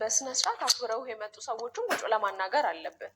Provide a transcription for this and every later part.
በስነ ስርዓት አክብረው የመጡ ሰዎችን ቁጭ ለማናገር አለብን።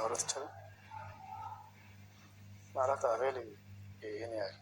አውርቼ ማለት አቤል ይህን ያህል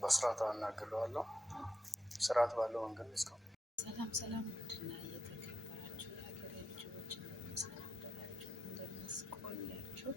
በስርዓት አናግረዋለሁ። ስርዓት ባለው መንገድ እስካሁን ሰላም ውድና እየተከበራችሁ የሀገሬ ልጆች እንደምሰናበታችሁ እንደምስቆያችሁ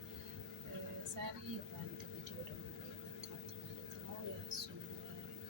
ዛሬ በአንድ ቪዲዮ ደግሞ የመጣሁት ማለት ነው። እሱም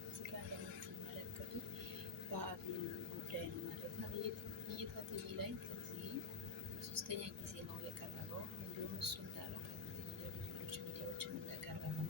እዚህ ጋር እንደምትመለከቱት በአቤል ጉዳይ ነው ማለት ነው። እይታ ቲቪ ላይ ከዚህ ሶስተኛ ጊዜ ነው የቀረበው። እንዲሁም እሱ እንዳለው ከዚህ ሌሎች ሚዲያዎችን እንደቀረበ ነው።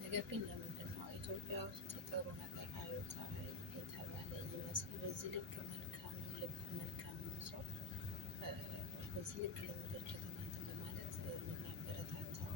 ነገር ግን ለምንድን ነው ኢትዮጵያ ውስጥ ጥሩ ነገር አይወጣ የተባለ ይመስል በዚህ ልክ መልካም ሰው በዚህ ልክ ለመተቸት እናንተ ለማለት የምናበረታታው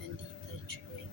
እንዲተች ወይም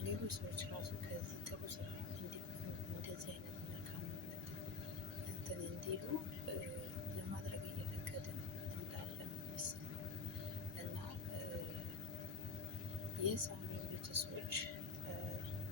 ሌሎች ሰዎች ራሱ ከዚህ ጥሩ ስራ እንደዚህ አይነት መልካምነት እንትን እንዲሉ ለማድረግ እየፈቀድን እንዳለ ነው የሚሰማው እና የሳምሪን ቤተሰቦች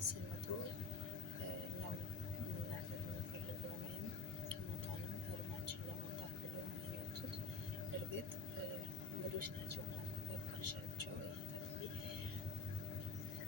ሲመጡ እኛም መናገር የምንፈልገው ወይም ሞቷንም እርማችን ለማውጣት ብለው ነው የመጡት። እርግጥ እንግዶች ናቸው ማልሻቸው ይታል።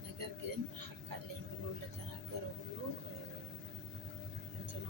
ነገር ግን ሀቅ አለኝ ብሎ ለተናገረው ሁሉ እንትኑ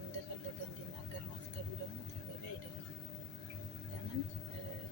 እንደፈለገ እንዲናገር ማፍቀዱ ደግሞ ተገቢ አይደለም። ለምን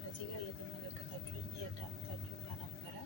እዚህ ጋር እየተመለከታችሁ እያዳመጣችሁ ከነበረ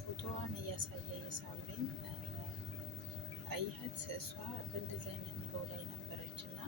ፎቶዋን እያሳየ የሳምሪን አይሀት እሷ በእንደዚህ አይነት ኑሮ ላይ ነበረች እና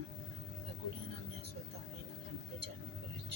ጎዳና የሚያስወጣ አይነት አንደጫ ነበረች።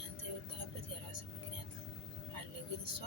አንተ የወጣበት የራስ ምክንያት አለ፣ ግን እሷ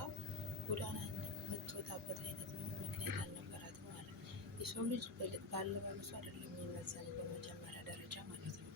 ጎዳና የምትወጣበት አይነት ምክንያት አልነበራትም ማለት ነው። የሰው ልጅ ባለባበሱ አይደለም የሚመዘን በመጀመሪያ ደረጃ ማለት ነው።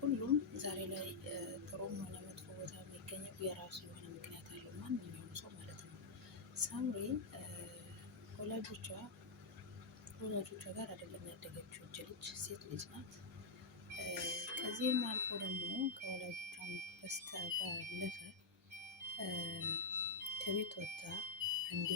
ሁሉም ዛሬ ላይ ጥሩም ሆነ መጥፎ ቦታ የሚገኘው የራሱ የሆነ ምክንያት አለው፣ ማንኛውም ሰው ማለት ነው። ሳምሪ ወላጆቿ ጋር አይደለም ያደገችው። ልጅ ሴት ልጅ ናት። ከዚህም አልፎ ደግሞ ከወላጆቿም በስተባለፈ ከቤት ወጣ አንዴ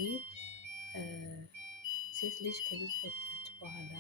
ሴት ልጅ ከቤት ወጣች በኋላ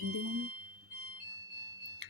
እንዲሁም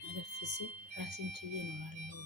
አለፍ ሲል ራሴን ችዬ እኖራለሁ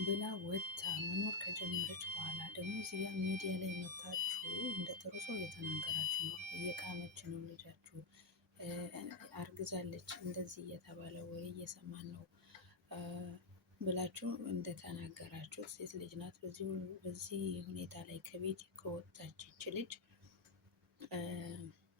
ብላ ወጥታ መኖር ከጀመረች በኋላ ደግሞ እዚያ ሚዲያ ላይ መታችሁ እንደ ጥሩ ሰው እየተናገራችሁ ነው። እየቃመች ነው ልጃችሁ አርግዛለች እንደዚህ እየተባለ ወሬ እየሰማን ነው ብላችሁ እንደተናገራችሁ ሴት ልጅ ናት። በዚህ ሁኔታ ላይ ከቤት ከወጣች ይች ልጅ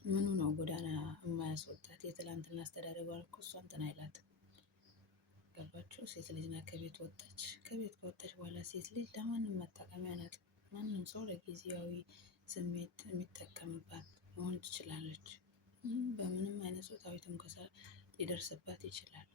ምኑ ነው ጎዳና የማያስወጣት? የትላንትና አስተዳደጓን እኮ እሷ እንትን አይላትም። ገባችሁ? ሴት ልጅ ናት። ከቤት ወጣች። ከቤት ከወጣች በኋላ ሴት ልጅ ለማንም መጠቀሚያ ናት። ማንም ሰው ለጊዜያዊ ስሜት የሚጠቀምባት መሆን ትችላለች። በምንም አይነት ጾታዊ ትንኮሳ ሊደርስባት ይችላል።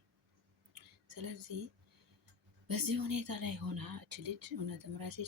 ስለዚህ በዚህ ሁኔታ ላይ ሆና እች ልጅ እውነትም ራሴ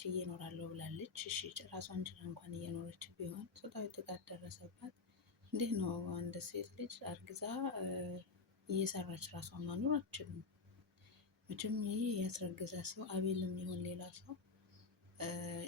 ችዬ እኖራለሁ ብላለች። እሺ ራሷን ችላ እንኳን እየኖረች ቢሆን ጾታዊ ጥቃት ደረሰባት። እንዴት ነው አንድ ሴት ልጅ አርግዛ እየሰራች ራሷን ማኖር አትችልም? መቼም ይሄ ያስረገዛ ሰው አቤልም ይሁን ሌላ ሰው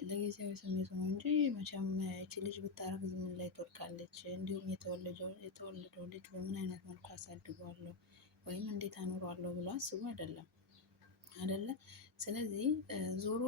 ለጊዜያዊ ስሜቱ ነው እንጂ መቼም እች ልጅ ብታረግዝ ምን ላይ ትወድቃለች? እንዲሁም የተወለደው ልጅ በምን አይነት መልኩ አሳድገዋለሁ ወይም እንዴት አኖረዋለሁ ብሎ አስቡ አይደለም። ስለዚህ ዞሮ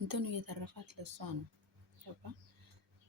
እንትኑ እየተረፋት ለሷ ነው። ገባ?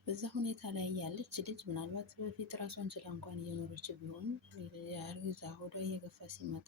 በዛ ሁኔታ ላይ ያለች ልጅ ምናልባት በፊት ራሷን ችላ እንኳን እየኖረች ቢሆን አርግዛ ሆዷ እየገፋ ሲመጣ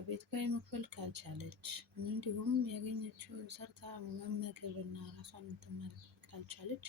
ቤት ኪራይ መክፈል ካልቻለች እንዲሁም ያገኘችው ሰርታ መመገብና ራሷን እንትን ማለት ካልቻለች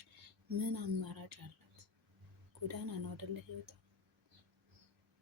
ምን አማራጭ አላት? ጎዳና ነው አይደለ? ህይወት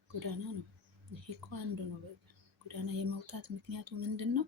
ጎዳና ነው። ይሄ እኮ አንዱ ነው። በቃ ጎዳና የመውጣት ምክንያቱ ምንድን ነው?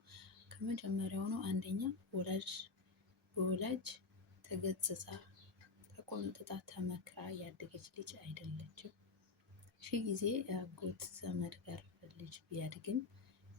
ከመጀመሪያው ነው። አንደኛ በወላጅ ተገጽጻ ተቆንጥጣ ተመክራ ያደገች ልጅ አይደለችም። ሺህ ጊዜ አጎት ዘመድ ጋር ልጅ ቢያድግም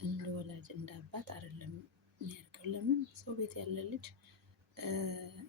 እንደ ወላጅ እንደ አባት አይደለም የሚያድገው። ለምን? ሰው ቤት ያለ ልጅ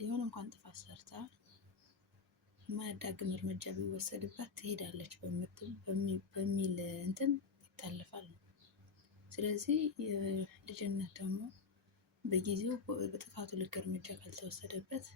የሆነ እንኳን ጥፋት ሰርታ የማያዳግም እርምጃ ቢወሰድባት ትሄዳለች በሚል እንትን ይታለፋል። ስለዚህ ልጅነት ደግሞ በጊዜው በጥፋቱ ልክ እርምጃ ካልተወሰደበት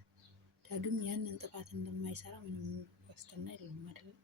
ዳግም ያንን ጥፋት እንደማይሰራ ምንም ዋስትና የለውም አይደለም።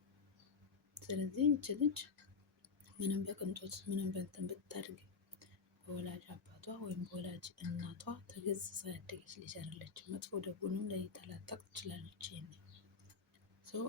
ስለዚህ ይች ልጅ ምንም በቅንጦት ምንም በእንትን ብታድግ በወላጅ አባቷ ወይም በወላጅ እናቷ ተገዝጻ ያደገች ልጅ አይደለችም። መጥፎ ደጉንም ለይታ ላታውቅ ትችላለች።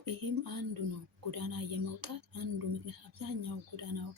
ይሄም አንዱ ነው ጎዳና የመውጣት አንዱ ምክንያት። አብዛኛው ጎዳናው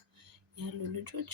ያሉ ልጆች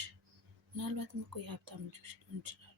ምናልባትም እኮ የሀብታም ልጆች ሊሆን ይችላሉ።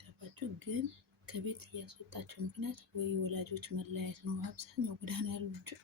ገባችሁ? ግን ከቤት እያስወጣቸው ምክንያት ወይ ወላጆች መለያየት ነው። አብዛኛው ጎዳና ያሉ ልጆች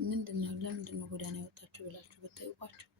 ለምንድን ነው ጎዳና ያወጣቸው ብላችሁ ብትጠይቋቸው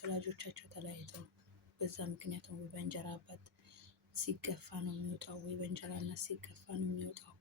ወላጆቻቸው ተለያይተው በዛ ምክንያት ነው። ወይ በእንጀራ አባት ሲገፋ ነው የሚወጣው፣ ወይ በእንጀራ እናት ሲገፋ ነው የሚወጣው።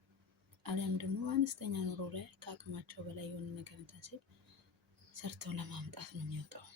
አሊያም ደግሞ በአነስተኛ ኑሮ ላይ ከአቅማቸው በላይ የሆነ ነገር እንትን ሲል ሰርተው ለማምጣት ነው የሚወጣው።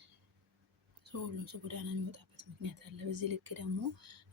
ሁሉም ሰው ጎዳና የሚወጣበት ምክንያት አለ። በዚህ ልክ ደግሞ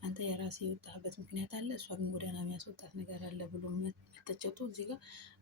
አንተ የራስህ የወጣህበት ምክንያት አለ፣ እሷ ግን ጎዳና የሚያስወጣት ነገር አለ ብሎ መተቸቱ እዚህ ጋር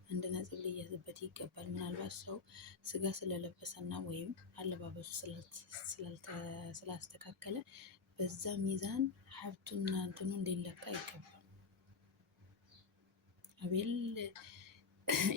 አንድ ነጥብ ሊያዝበት ይገባል። ምናልባት ሰው ስጋ ስለለበሰና ወይም አለባበሱ ስላስተካከለ በዛ ሚዛን ሀብቱና እንትኑን ሊለካ አይገባም። አቤል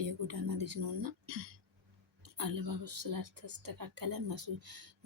የጎዳና ልጅ ነው እና አለባበሱ ስላልተስተካከለ እነሱ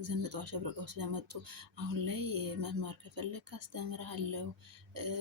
ዘንጠው አሸብርቀው ስለመጡ አሁን ላይ መማር ከፈለግ አስተምርሃለሁ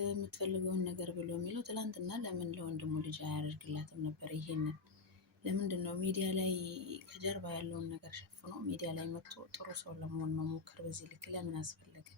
የምትፈልገውን ነገር ብሎ የሚለው ትላንትና ለምን ለወንድሙ ልጅ አያደርግላትም ነበር? ይሄንን ለምንድን ነው ሚዲያ ላይ ከጀርባ ያለውን ነገር ሸፍኖ ሚዲያ ላይ መጥቶ ጥሩ ሰው ለመሆን መሞከር በዚህ ልክ ለምን አስፈለገ?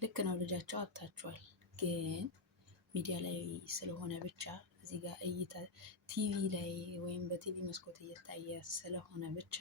ልክ ነው፣ ልጃቸው አጥታችኋል። ግን ሚዲያ ላይ ስለሆነ ብቻ እዚህ ጋር እይታ ቲቪ ላይ ወይም በቲቪ መስኮት እየታየ ስለሆነ ብቻ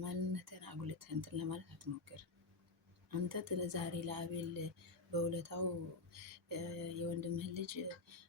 ማንነትን አጉልተህ እንትን ለማለት አትሞክር። አንተ ዛሬ ለአቤል በውለታው የወንድምህ ልጅ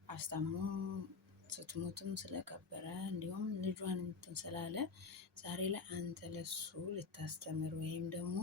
አስታሞ ስትሞትም ስለከበረ እንዲሁም ልጇን እንትን ስላለ ዛሬ ላይ አንተ ለሱ ልታስተምር ወይም ደግሞ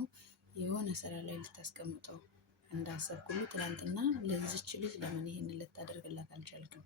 የሆነ ስራ ላይ ልታስቀምጠው እንዳሰብክ ሁሉ ትናንትና ለዚች ልጅ ለምን ይሄንን ልታደርግላት አልቻልክም?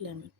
ለምን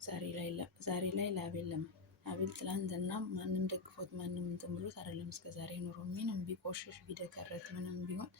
ዛሬ ላይ ለአቤል ለምን? አቤል ትላንትና ማንም ደግፎት ማንም እንትን ብሎት አይደለም እስከ ዛሬ ኑሮ ምንም ቢቆሽሽ ቢደከረት ምንም ቢሆን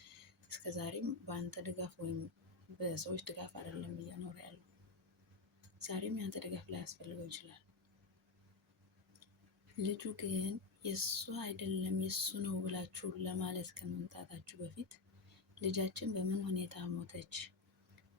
እስከ ዛሬም በአንተ ድጋፍ ወይም በሰዎች ድጋፍ አይደለም እየኖረ ያለው። ዛሬም ያንተ ድጋፍ ላይ ያስፈልገው ይችላል። ልጁ ግን የእሱ አይደለም የእሱ ነው ብላችሁ ለማለት ከመምጣታችሁ በፊት ልጃችን በምን ሁኔታ ሞተች፣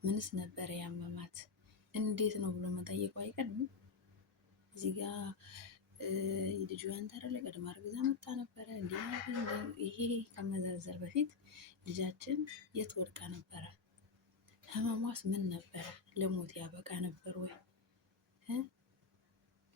ምንስ ነበረ ያመማት፣ እንዴት ነው ብሎ መጠየቁ አይቀርም። እዚህ ጋር ልጁ ያንተ አይደለ ቀድማ አርግዛ መጣ ነበረ ይሄ ከመዘርዘር በፊት ልጃችን የት ወድቃ ነበረ? ህመሟስ ምን ነበረ? ለሞት ያበቃ ነበር ወይ?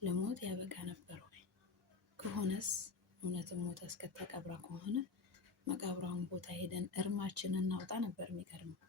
ለሞት ያበቃ ነበር ወይ? ከሆነስ እውነትም ሞታ እስከተቀብራ ከሆነ መቃብሯን ቦታ ሄደን እርማችንን እናውጣ ነበር የሚቀድመው።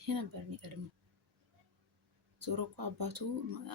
ይሄ ነበር የሚቀድመው። ዞሮ እኮ አባቱ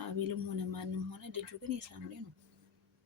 አቤልም ሆነ ማንም ሆነ ልጁ ግን የሳምሪ ነው።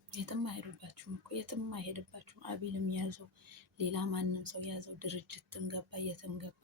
የትም አይሄድባችሁም እኮ የትም አይሄድባችሁም። አቤልም ያዘው ሌላ ማንም ሰው ያዘው ድርጅትም ገባ የትም ገባ፣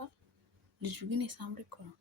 ልጁ ግን የሳምሪ እኮ ነው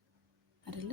አይደለ?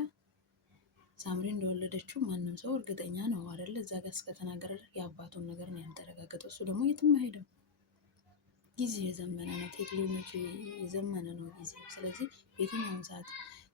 ሳምሪ እንደወለደችው ማንም ሰው እርግጠኛ ነው አይደለ? እዛ ጋር እስከተናገረ የአባቱን ነገር ነው ያልተረጋገጠው። እሱ ደግሞ የትም አይሄድም። ጊዜ የዘመነ ነው፣ ቴክኖሎጂ የዘመነ ነው ጊዜው። ስለዚህ በየትኛውም ሰዓት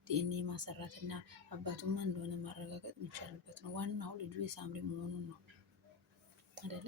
ዲኤንኤ ማሰራት እና አባቱማ እንደሆነ ማረጋገጥ የሚቻልበት ነው። ዋናው ልጁ የሳምሪ መሆኑን ነው አይደለ?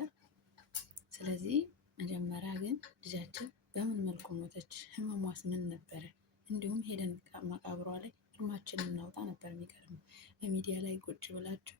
ስለዚህ መጀመሪያ ግን ልጃችን በምን መልኩ ሞተች፣ ህመሟስ ምን ነበረ፣ እንዲሁም ሄደን መቃብሯ ላይ እርማችንን እናውጣ ነበር የሚቀርመው። በሚዲያ ላይ ቁጭ ብላችሁ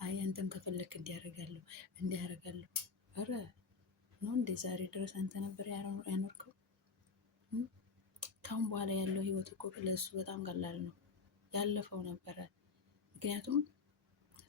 አይ አንተም ከፈለክ እንዲያደርጋለሁ ኧረ ነው እንዴ? ዛሬ ድረስ አንተ ነበር ያኖርከው። ካሁን በኋላ ያለው ህይወት እኮ ለሱ በጣም ቀላል ነው፣ ያለፈው ነበረ። ምክንያቱም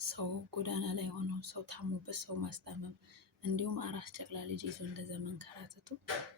ሰው ጎዳና ላይ ሆኖ ሰው ታሞበት ሰው ማስታመም እንዲሁም አራስ ጨቅላ ልጅ ይዞ እንደዛ መንከራተቱ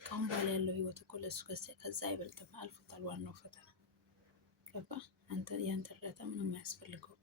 ካሁን በኋላ ያለው ህይወት እኮ ለሱ ከዛ አይበልጥም። አልፎታል። ዋናው ፈተና ገባ። አንተ ያንተ እርዳታ ምንም አያስፈልገው።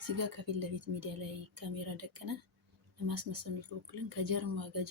እዚህ ጋር ከፊት ለፊት ሚዲያ ላይ ካሜራ ደቅነ ለማስመሰል የምትሞክልን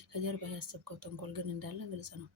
ከጀርባ ያሰብከው ተንኮል ግን እንዳለ ግልጽ ነው።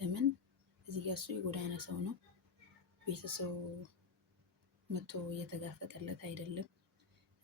ለምን እዚህ ጋር እሱ የጎዳና ሰው ነው። ቤተሰቡ መቶ እየተጋፈጠለት አይደለም።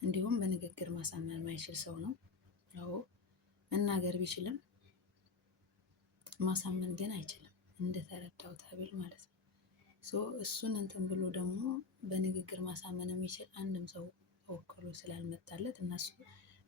እንዲሁም በንግግር ማሳመን የማይችል ሰው ነው። አዎ መናገር ቢችልም ማሳመን ግን አይችልም፣ እንደተረዳሁት ሀብል ማለት ነው። እሱን እንትን ብሎ ደግሞ በንግግር ማሳመን የሚችል አንድም ሰው ተወክሎ ስላልመጣለት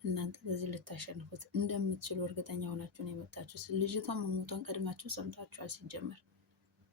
እናንተ በዚህ ልታሸንፉት እንደምትችሉ እርግጠኛ ሆናችሁ ነው የመጣችሁ። ልጅቷን መሞቷን ቀድማችሁ ሰምታችኋል። ሲጀመር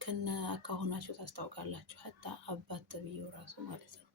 ከነ አካሆናችሁ ታስታውቃላችሁ። ሀታ አባት ተብዬው ራሱ ማለት ነው።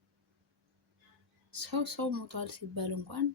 ሰው ሞቷል ሲባል እንኳን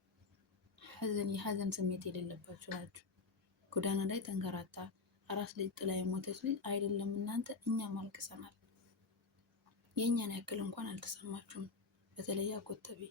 የሀዘን ስሜት የሌለባችሁ ናችሁ። ጎዳና ላይ ተንከራታ አራስ ልጅ ጥላ የሞተች ልጅ አይደለም እናንተ እኛም አልቅሰናል። የእኛን ያክል እንኳን አልተሰማችሁም። በተለይ አጎተቤ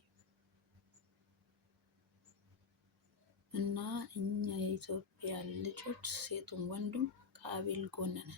እና እኛ የኢትዮጵያ ልጆች ሴቱም ወንዱም ከአቤል ጎን ነን።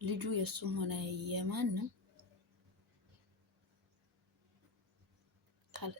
ልጁ የእሱም ሆነ የማንም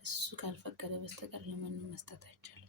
እሱ ካልፈቀደ በስተቀር ለማንም መስጠት አይቻልም።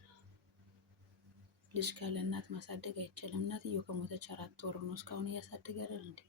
ልጅ ካለ እናት ማሳደግ አይቻልም። እናትየው ከሞተች 4 ወር ነው። እስካሁን እያሳደገ አይደል እንዴ?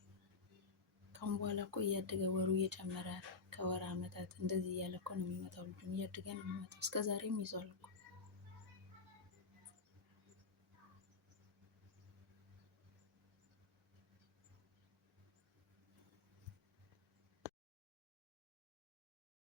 ካሁን በኋላ እኮ እያደገ ወሩ እየጨመረ ከወር አመታት እንደዚህ እያለ እኮ ነው የሚመጣው። ልጁን እያደገ ነው የሚመጣው። እስከ ዛሬም ይዟል እኮ